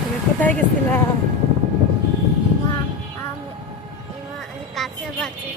তুমি কোথায় গেছিলা?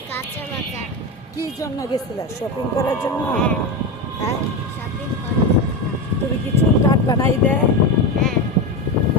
কাঁচা বাজার। কি জন্য গেছিলা? শপিং করার জন্য? হ্যাঁ, শপিং করার জন্য। তুমি কি চুল কাট বানাই দেয়? হ্যাঁ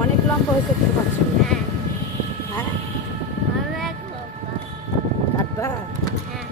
অনেক লম্বা হয়েছে তোমার চুল। হ্যাঁ হ্যাঁ, অনেক লম্বা। কাটবা? হ্যাঁ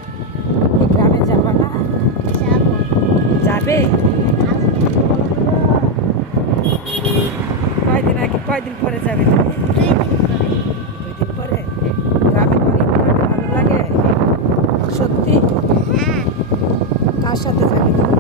কি গ্রামে যাবা না? যাবো। যাবে? আজকে কয়দিন পরে যাবে তুমি? 2 দিন পরে? গ্রামে তোমার ঈদ করতে ভালো লাগে? সত্যি? হ্যাঁ কার সাথে যাবে তুমি?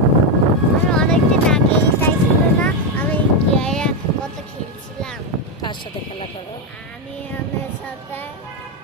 আমি অনেকদিন আগেই চাইছিল না, আমি গিয়ে কত খেলছিলাম। কার সাথে খেলা করো? আমি আমার সাথে,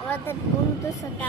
আমাদের বন্ধুর সাথে,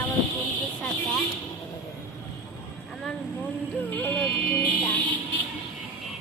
আমার বন্ধু হলো 2টা।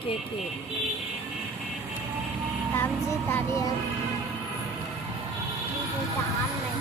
কে কে? তামজি তারিয়ান, 2টা আর নাই।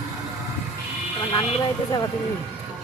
তোমার নানির বাড়িতে যাবা তুমি?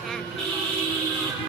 হ্যাঁ